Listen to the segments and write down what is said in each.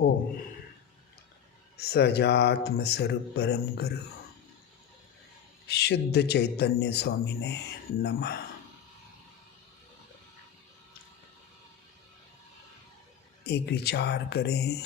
ओम सजात्म स्वरूप परम गुरु शुद्ध चैतन्य स्वामी ने नमः। एक विचार करें,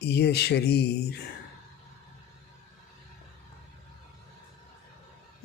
यह शरीर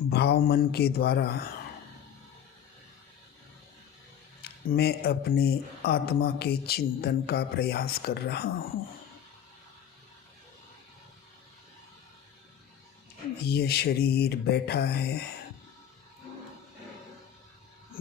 भाव मन के द्वारा मैं अपनी आत्मा के चिंतन का प्रयास कर रहा हूँ। ये शरीर बैठा है,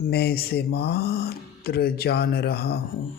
मैं इसे मात्र जान रहा हूँ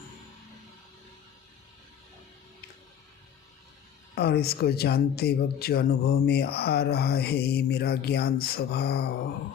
और इसको जानते वक्त जो अनुभव में आ रहा है ये मेरा ज्ञान स्वभाव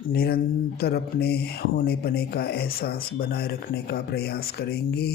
निरंतर अपने होने पने का एहसास बनाए रखने का प्रयास करेंगे।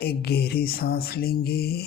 एक गहरी सांस लेंगे,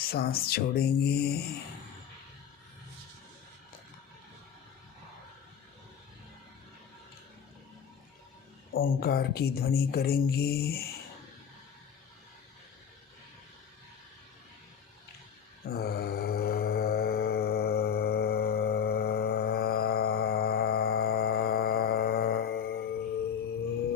सांस छोड़ेंगे, ओंकार की ध्वनि करेंगे।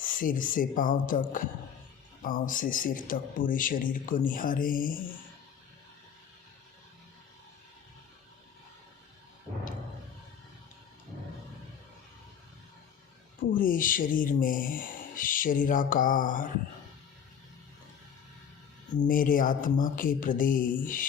सिर से पांव तक, पांव से सिर तक पूरे शरीर को निहारें। पूरे शरीर में शरीराकार मेरे आत्मा के प्रदेश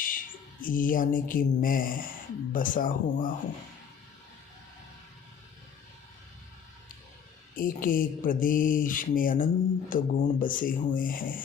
यानी कि मैं बसा हुआ हूँ। एक एक प्रदेश में अनंत गुण बसे हुए हैं।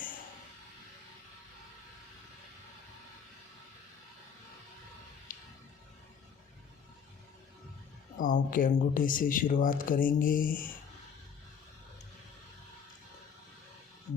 पाँव के अंगूठे से शुरुआत करेंगे।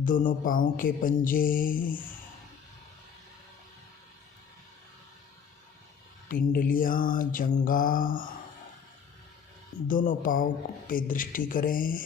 दोनों पाँव के पंजे, पिंडलियाँ, जंघा, दोनों पाँव पे दृष्टि करें,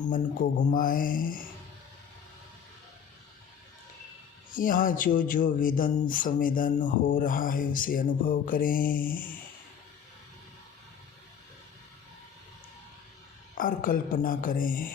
मन को घुमाएं। यहाँ जो जो वेदन संवेदन हो रहा है उसे अनुभव करें और कल्पना करें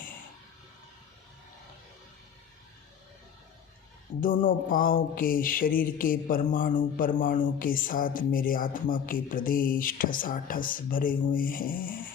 दोनों पाँव के शरीर के परमाणु परमाणु के साथ मेरे आत्मा के प्रदेश ठसाठस भरे हुए हैं।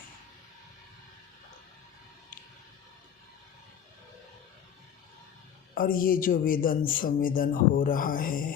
और ये जो वेदन संवेदन हो रहा है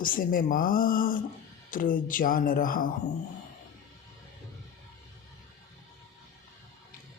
उसे मैं मात्र जान रहा हूँ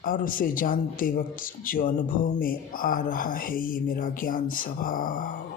और उसे जानते वक्त जो अनुभव में आ रहा है ये मेरा ज्ञान स्वभाव।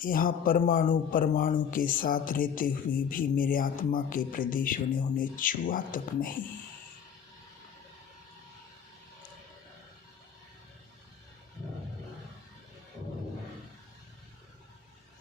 यहाँ परमाणु परमाणु के साथ रहते हुए भी मेरे आत्मा के प्रदेशों ने उन्हें छुआ तक नहीं।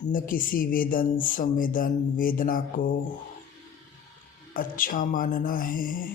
न किसी वेदन संवेदन वेदना को अच्छा मानना है,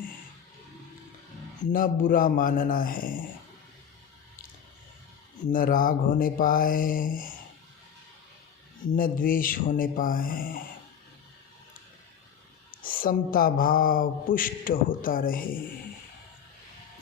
न बुरा मानना है, न राग होने पाए, न द्वेष होने पाए। समता भाव पुष्ट होता रहे,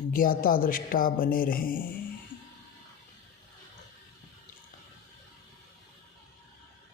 ज्ञाता दृष्टा बने रहें।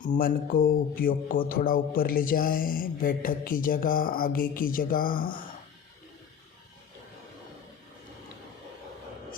मन को उपयोग को थोड़ा ऊपर ले जाएं, बैठक की जगह, आगे की जगह।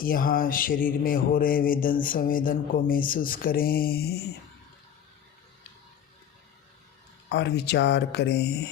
यहाँ शरीर में हो रहे वेदन संवेदन को महसूस करें और विचार करें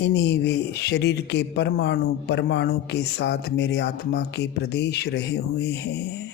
इन्हीं वे शरीर के परमाणु परमाणु के साथ मेरे आत्मा के प्रदेश रहे हुए हैं,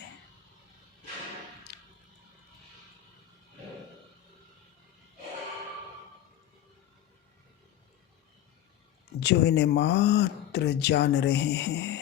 जो इन्हें मात्र जान रहे हैं।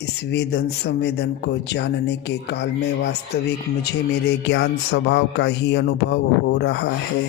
इस वेदन संवेदन को जानने के काल में वास्तविक मुझे मेरे ज्ञान स्वभाव का ही अनुभव हो रहा है।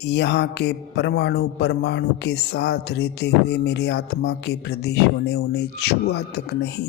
यहाँ के परमाणु परमाणु के साथ रहते हुए मेरे आत्मा के प्रदेशों ने उन्हें छुआ तक नहीं।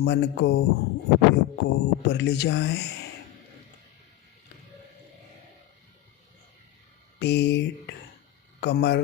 मन को उपयोग को ऊपर ले जाए, पेट, कमर,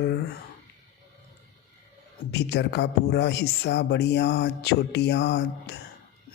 भीतर का पूरा हिस्सा, बड़ी आंत, छोटी आंत,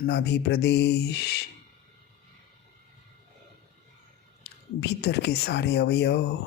नाभि प्रदेश, भीतर के सारे अवयव,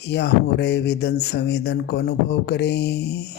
यहाँ हो रहे वेदन संवेदन को अनुभव करें।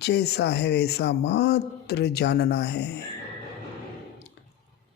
जैसा है वैसा मात्र जानना है,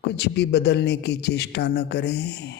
कुछ भी बदलने की चेष्टा न करें।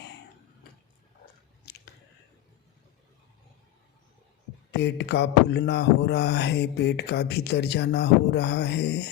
पेट का फूलना हो रहा है, पेट का भीतर जाना हो रहा है।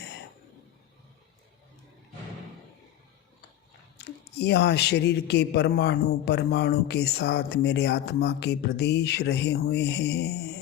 यहाँ शरीर के परमाणु परमाणु के साथ मेरे आत्मा के प्रदेश रहे हुए हैं,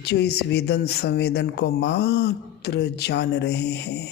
जो इस वेदन संवेदन को मात्र जान रहे हैं।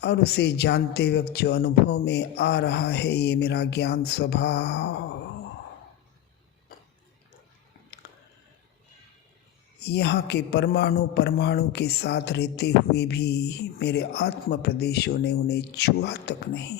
और उसे जानते वक्त जो अनुभव में आ रहा है, ये मेरा ज्ञान स्वभाव। यहाँ के परमाणु परमाणु के साथ रहते हुए भी मेरे आत्म प्रदेशों ने उन्हें छुआ तक नहीं।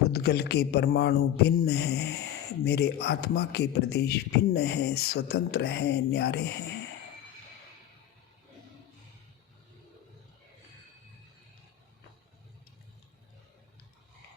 पुद्गल के परमाणु भिन्न हैं, मेरे आत्मा के प्रदेश भिन्न हैं, स्वतंत्र हैं, न्यारे हैं।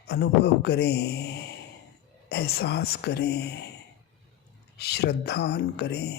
अनुभव करें, एहसास करें, श्रद्धान करें।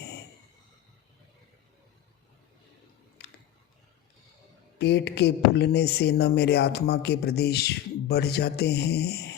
पेट के फूलने से न मेरे आत्मा के प्रदेश बढ़ जाते हैं,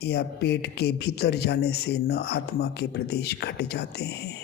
या पेट के भीतर जाने से न आत्मा के प्रदेश घट जाते हैं।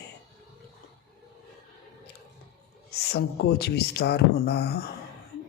संकोच विस्तार होना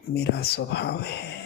मेरा स्वभाव है,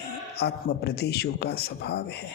आत्म प्रदेशों का स्वभाव है।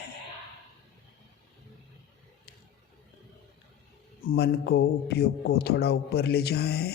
मन को उपयोग को थोड़ा ऊपर ले जाएं।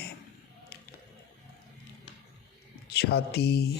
छाती,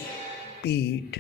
पीठ,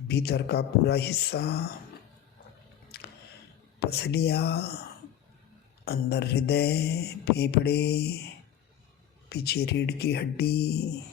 भीतर का पूरा हिस्सा, पसलियाँ, अंदर हृदय, फेफड़े, पीछे रीढ़ की हड्डी,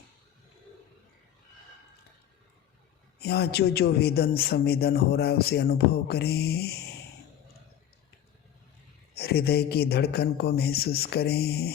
यहाँ जो जो वेदन संवेदन हो रहा है उसे अनुभव करें। हृदय की धड़कन को महसूस करें।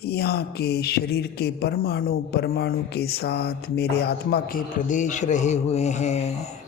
यहाँ के शरीर के परमाणु परमाणु के साथ मेरे आत्मा के प्रदेश रहे हुए हैं।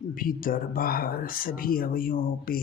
भीतर बाहर सभी अवयवों पे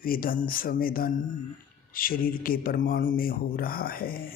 वेदन संवेदन शरीर के परमाणु में हो रहा है।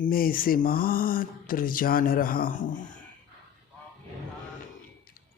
मैं इसे मात्र जान रहा हूँ।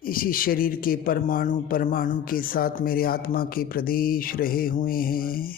इसी शरीर के परमाणु परमाणु के साथ मेरे आत्मा के प्रदेश रहे हुए हैं,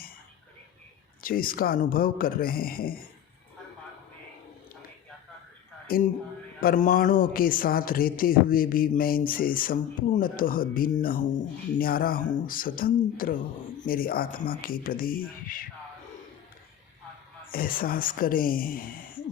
जो इसका अनुभव कर रहे हैं। इन परमाणुओं के साथ रहते हुए भी मैं इनसे संपूर्णतः भिन्न हूँ, न्यारा हूँ, स्वतंत्र मेरे आत्मा के प्रदेश। एहसास करें,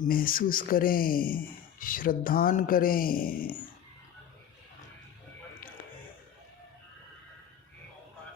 महसूस करें, श्रद्धान करें।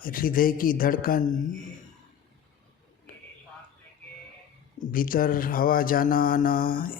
हृदय की धड़कन, भीतर हवा जाना आना,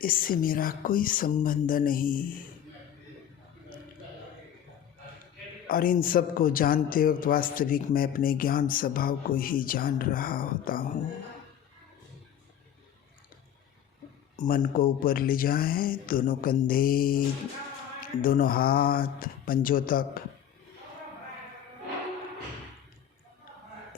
इससे मेरा कोई संबंध नहीं। और इन सब को जानते वक्त वास्तविक मैं अपने ज्ञान स्वभाव को ही जान रहा होता हूँ। मन को ऊपर ले जाएं, दोनों कंधे, दोनों हाथ पंजों तक।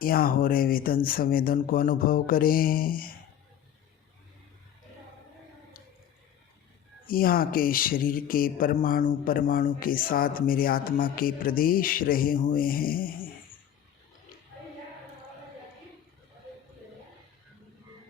यहाँ हो रहे वेदन संवेदन को अनुभव करें। यहाँ के शरीर के परमाणु परमाणु के साथ मेरे आत्मा के प्रदेश रहे हुए हैं।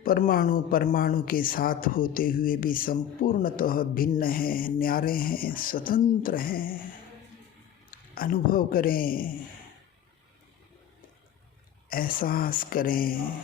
परमाणु परमाणु के साथ होते हुए भी संपूर्णतः भिन्न हैं, न्यारे हैं, स्वतंत्र हैं। अनुभव करें, एहसास करें।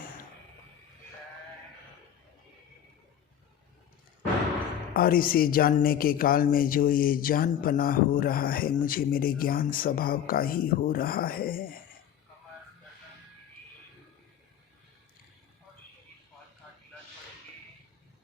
और इसे जानने के काल में जो ये जानपना हो रहा है, मुझे मेरे ज्ञान स्वभाव का ही हो रहा है।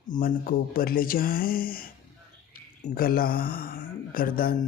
मन को ऊपर ले जाएं, गला, गर्दन,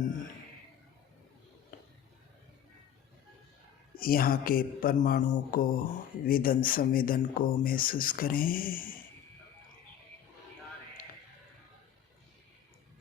यहाँ के परमाणुओं को, वेदन संवेदन को महसूस करें।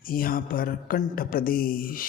यहाँ पर कंठ प्रदेश,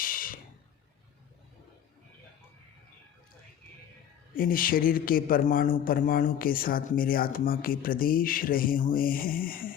इन शरीर के परमाणु परमाणु के साथ मेरे आत्मा के प्रदेश रहे हुए हैं।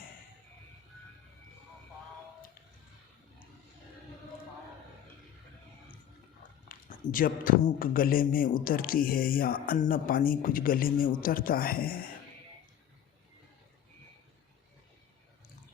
जब थूक गले में उतरती है या अन्न पानी कुछ गले में उतरता है,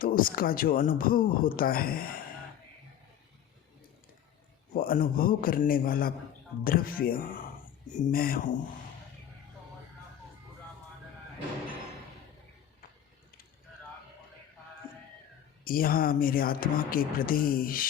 तो उसका जो अनुभव होता है, वो अनुभव करने वाला द्रव्य मैं हूँ। यहाँ मेरे आत्मा के प्रदेश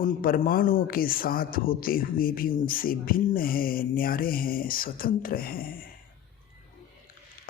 उन परमाणुओं के साथ होते हुए भी उनसे भिन्न है, न्यारे हैं, स्वतंत्र हैं।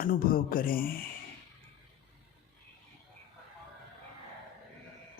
अनुभव करें।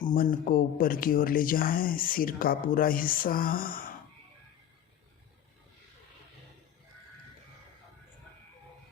मन को ऊपर की ओर ले जाएं, सिर का पूरा हिस्सा,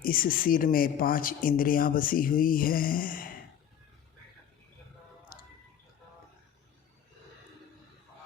इस सिर में 5 इंद्रियां बसी हुई है।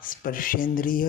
स्पर्शेंद्रिय,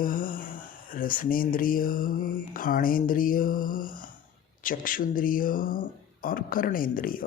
रसनेन्द्रिय, घ्राणेन्द्रिय, चक्षुन्द्रिय और कर्णेन्द्रिय।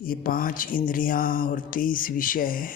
ये 5 इंद्रियां और 23 विषय,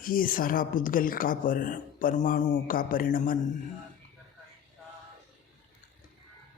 ये सारा पुद्गल का परमाणुओं का परिणमन,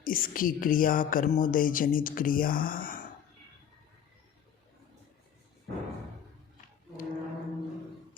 इसकी क्रिया, कर्मोदय जनित क्रिया,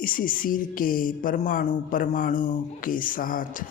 इसी सिर के परमाणु परमाणु के साथ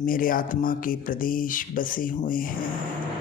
मेरे आत्मा के प्रदेश बसे हुए हैं।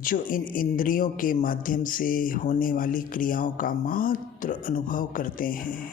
जो इन इंद्रियों के माध्यम से होने वाली क्रियाओं का मात्र अनुभव करते हैं।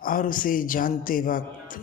और उसे जानते वक्त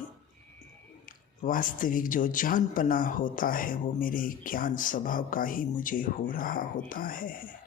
वास्तविक जो जानपना होता है, वो मेरे ज्ञान स्वभाव का ही मुझे हो रहा होता है।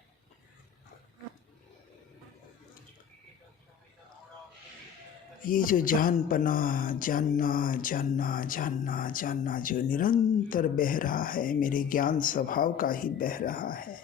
ये जो जानपना, जानना जानना जानना जानना जो निरंतर बह रहा है, मेरे ज्ञान स्वभाव का ही बह रहा है।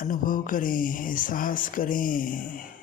अनुभव करें, एहसास करें।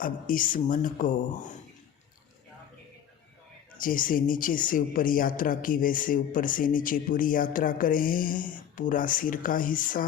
अब इस मन को जैसे नीचे से ऊपर यात्रा की, वैसे ऊपर से नीचे पूरी यात्रा करें। पूरा सिर का हिस्सा,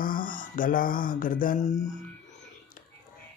गला, गर्दन,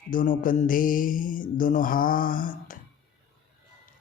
दोनों कंधे, दोनों हाथ,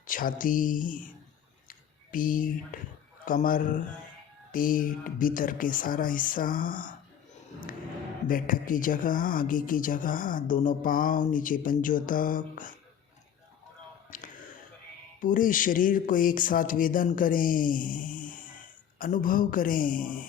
छाती, पीठ, कमर, पेट, भीतर के सारा हिस्सा, बैठक की जगह, आगे की जगह, दोनों पांव नीचे पंजों तक, पूरे शरीर को एक साथ वेदन करें। अनुभव करें,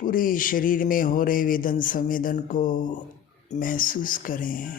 पूरे शरीर में हो रहे वेदन संवेदन को महसूस करें।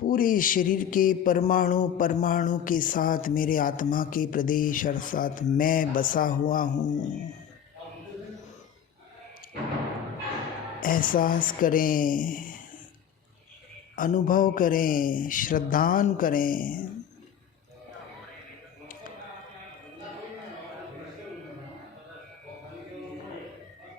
पूरे शरीर के परमाणु परमाणु के साथ मेरे आत्मा के प्रदेश अर्थात मैं बसा हुआ हूँ। एहसास करें, अनुभव करें, श्रद्धान करें।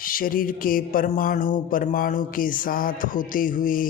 शरीर के परमाणु परमाणु के साथ होते हुए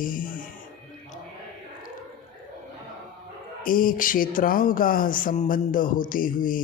एक क्षेत्रावगाह संबंध होते हुए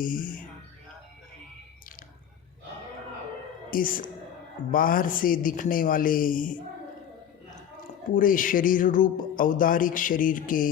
इस बाहर से दिखने वाले पूरे शरीर रूप औदारिक शरीर के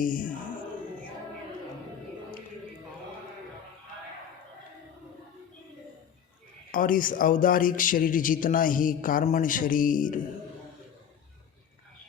और इस औदारिक शरीर जितना ही कार्मण शरीर,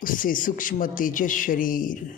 उससे सूक्ष्म तेजस शरीर,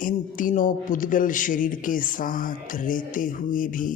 इन तीनों पुद्गल शरीर के साथ रहते हुए भी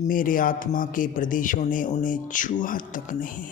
मेरे आत्मा के प्रदेशों ने उन्हें छुआ तक नहीं।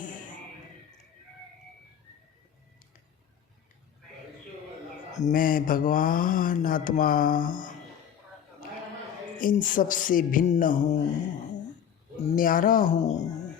मैं भगवान आत्मा इन सब से भिन्न हूँ, न्यारा हूँ,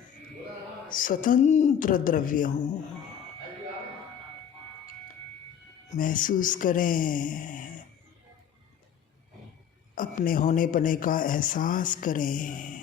स्वतंत्र द्रव्य हूँ। महसूस करें, अपने होने पने का एहसास करें।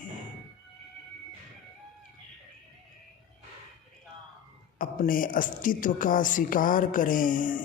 अपने अस्तित्व का स्वीकार करें।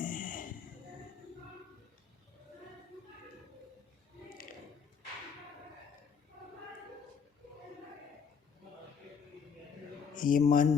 ये मन,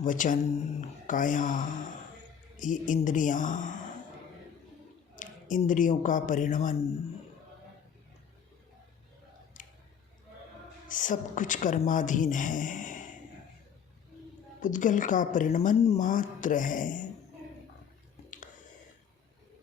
वचन, काया, ये इंद्रियों का परिणमन, सब कुछ कर्माधीन है। पुद्गल का परिणमन मात्र है।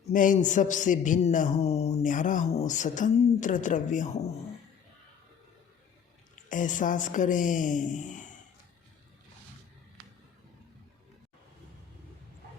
मैं इन सब से भिन्न हूँ, न्यारा हूँ, स्वतंत्र द्रव्य हूँ। एहसास करें,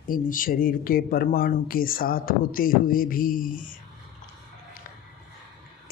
इन शरीर के परमाणु के साथ होते हुए भी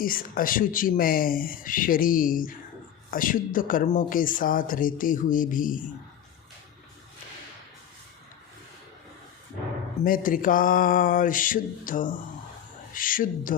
इस अशुचि में शरीर अशुद्ध कर्मों के साथ रहते हुए भी मैं त्रिकाल शुद्ध शुद्ध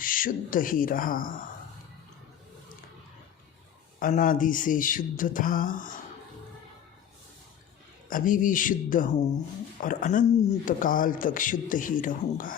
शुद्ध ही रहा। अनादि से शुद्ध था, अभी भी शुद्ध हूँ और अनंत काल तक शुद्ध ही रहूँगा।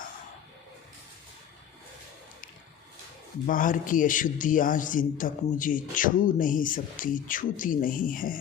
बाहर की अशुद्धि आज दिन तक मुझे छू नहीं सकती, छूती नहीं है।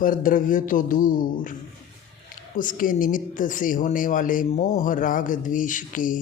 पर द्रव्य तो दूर, उसके निमित्त से होने वाले मोह राग द्वेष के,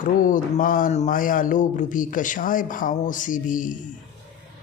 क्रोध मान माया लोभ रूपी कषाय भावों से भी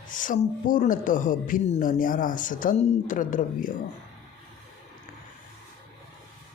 संपूर्णतः भिन्न न्यारा स्वतंत्र द्रव्य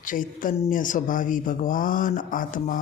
चैतन्य स्वभावी भगवान आत्मा,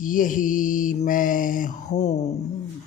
यही मैं हूँ।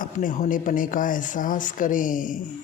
अपने होने पने का एहसास करें,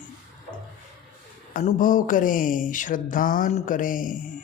अनुभव करें, श्रद्धान करें।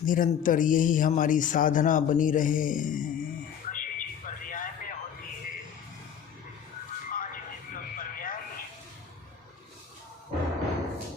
निरंतर यही हमारी साधना बनी रहे।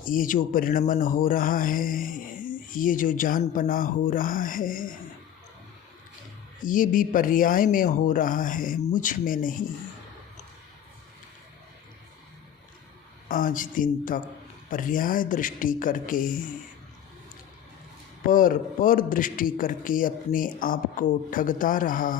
ये जो परिणमन हो रहा है, ये जो जानपना हो रहा है, ये भी पर्याय में हो रहा है, मुझ में नहीं। आज दिन तक पर्याय दृष्टि करके, पर दृष्टि करके अपने आप को ठगता रहा,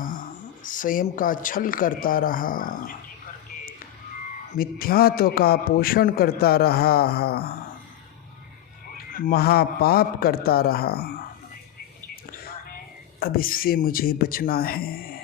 स्वयं का छल करता रहा, मिथ्यात्व का पोषण करता रहा, महापाप करता रहा। अब इससे मुझे बचना है।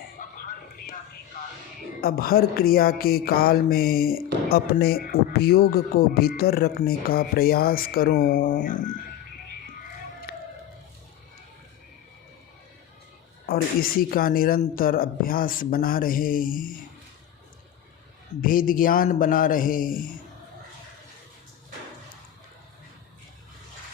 अब हर क्रिया के काल में अपने उपयोग को भीतर रखने का प्रयास करूं और इसी का निरंतर अभ्यास बना रहे, भेद ज्ञान बना रहे।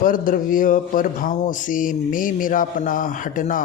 पर द्रव्य पर भावों से मैं मेरापना हटना,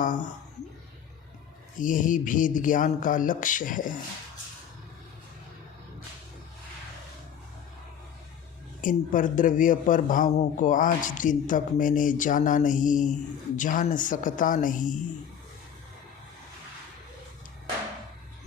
यही भेद ज्ञान का लक्ष्य है। इन पर द्रव्य पर भावों को आज दिन तक मैंने जाना नहीं, जान सकता नहीं।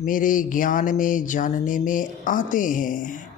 मेरे ज्ञान में जानने में आते हैं,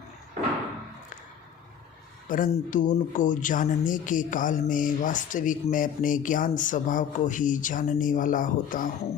परंतु उनको जानने के काल में वास्तविक मैं अपने ज्ञान स्वभाव को ही जानने वाला होता हूँ।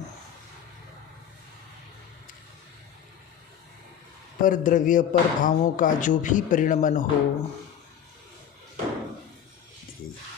पर द्रव्य पर भावों का जो भी परिणमन हो,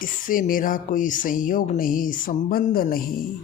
इससे मेरा कोई संयोग नहीं, संबंध नहीं।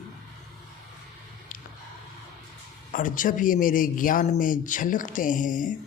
और जब ये मेरे ज्ञान में झलकते हैं,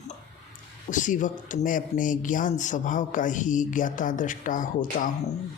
उसी वक्त मैं अपने ज्ञान स्वभाव का ही ज्ञाता दृष्टा होता हूँ।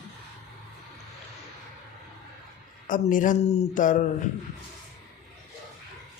अब निरंतर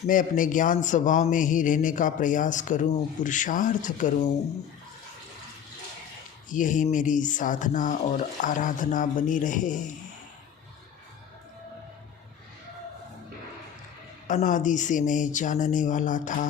मैं अपने ज्ञान स्वभाव में ही रहने का प्रयास करूं, पुरुषार्थ करूं। यही मेरी साधना और आराधना बनी रहे। अनादि से मैं जानने वाला था,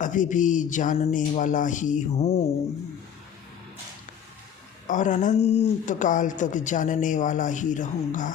अभी भी जानने वाला ही हूँ और अनंत काल तक जानने वाला ही रहूँगा।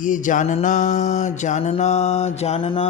ये जानना जानना जानना,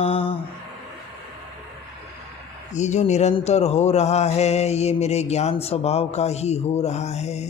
ये जो निरंतर हो रहा है, ये मेरे ज्ञान स्वभाव का ही हो रहा है।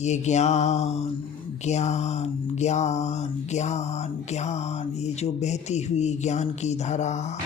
ये ज्ञान ज्ञान ज्ञान ज्ञान ज्ञान, ये जो बहती हुई ज्ञान की धारा,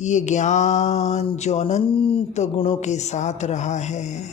ये ज्ञान जो अनंत गुणों के साथ रहा है,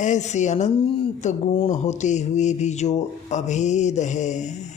ऐसे अनंत गुण होते हुए भी जो अभेद है,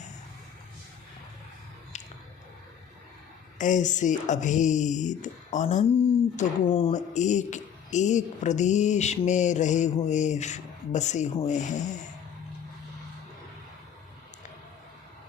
ऐसे अभेद अनंत गुण एक एक प्रदेश में रहे हुए बसे हुए हैं।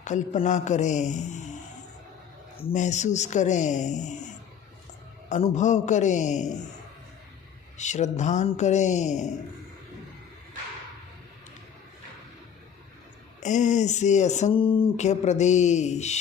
कल्पना करें, महसूस करें, अनुभव करें, श्रद्धान करें। ऐसे असंख्य प्रदेश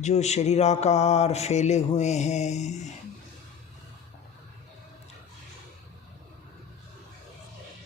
जो शरीराकार फैले हुए हैं,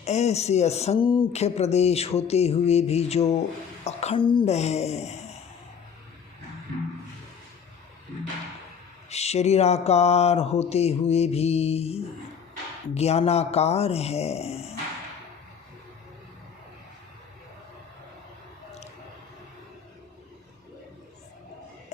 ऐसे असंख्य प्रदेश होते हुए भी जो अखंड है, शरीराकार होते हुए भी ज्ञानाकार है,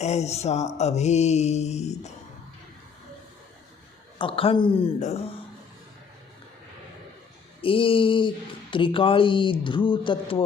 ऐसा अभेद अखंड एक त्रिकाली ध्रुव तत्व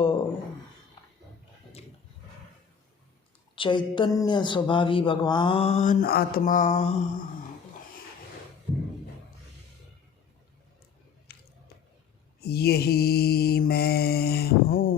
चैतन्य स्वभावी भगवान आत्मा, यही मैं हूँ।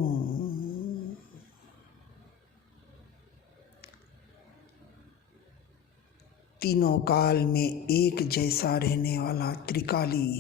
तीनों काल में एक जैसा रहने वाला त्रिकाली,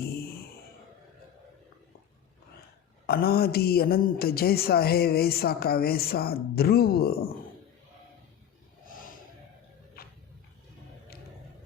अनादि अनंत, जैसा है वैसा का वैसा ध्रुव,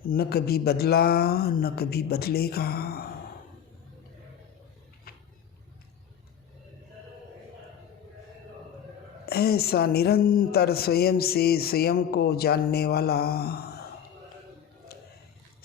न कभी बदला न कभी बदलेगा। ऐसा निरंतर स्वयं से स्वयं को जानने वाला,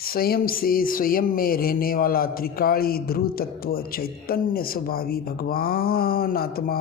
स्वयं से स्वयं में रहने वाला त्रिकाली ध्रुव तत्व चैतन्य स्वभावी भगवान आत्मा,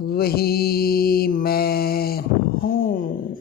वही मैं हूँ,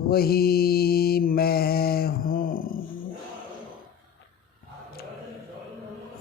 वही मैं हूँ,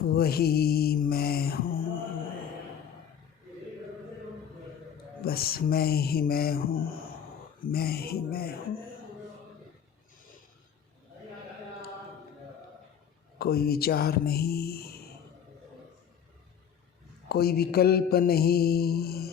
वही मैं हूँ। बस मैं ही मैं हूँ, मैं ही मैं हूँ। कोई विचार नहीं, कोई विकल्प नहीं,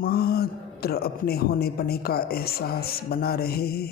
मात्र अपने होने पने का एहसास बना रहे,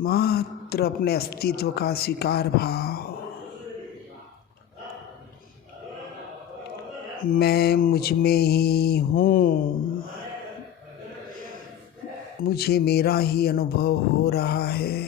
मात्र अपने अस्तित्व का स्वीकार भाव। मैं मुझ में ही हूँ, मुझे मेरा ही अनुभव हो रहा है।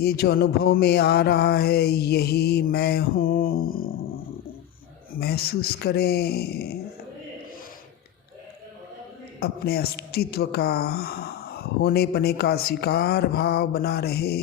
ये जो अनुभव में आ रहा है यही मैं हूँ। महसूस करें, अपने अस्तित्व का होने पने का स्वीकार भाव बना रहे।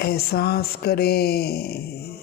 एहसास करें,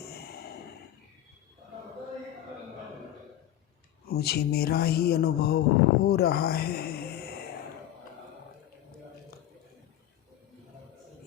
मुझे मेरा ही अनुभव हो रहा है।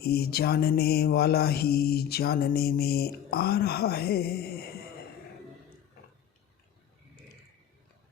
ये जानने वाला ही जानने में आ रहा है।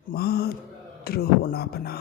मात्र होनापना,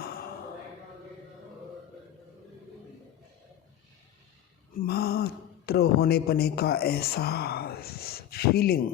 मात्र होने पने का एहसास, फीलिंग,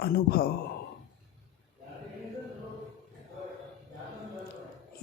अनुभव,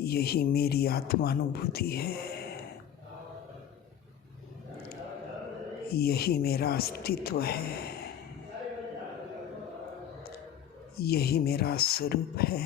यही मेरी आत्मानुभूति है, यही मेरा अस्तित्व है, यही मेरा स्वरूप है,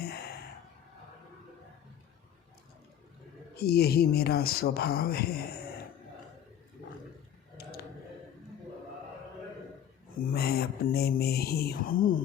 यही मेरा स्वभाव है। मैं अपने में ही हूँ।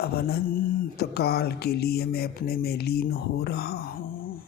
अब अनंत काल के लिए मैं अपने में लीन हो रहा हूँ,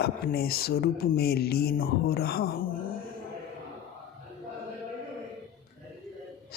अपने स्वरूप में लीन हो रहा हूँ,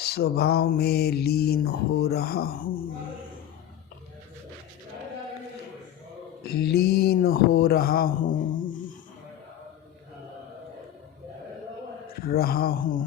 स्वभाव में लीन हो रहा हूँ, लीन हो रहा हूँ, रहा हूँ,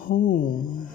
हूँ।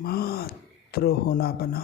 मात्र होना बना,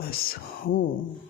बस हूँ।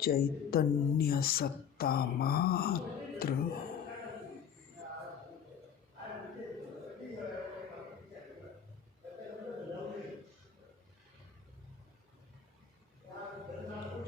चैतन्य सत्ता मात्र,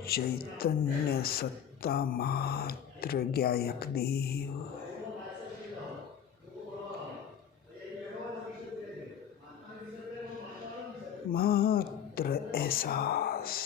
चैतन्य सत्ता मात्र ज्ञायक देव, मात्र एहसास,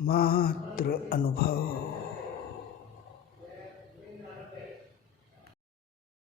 मात्र अनुभव,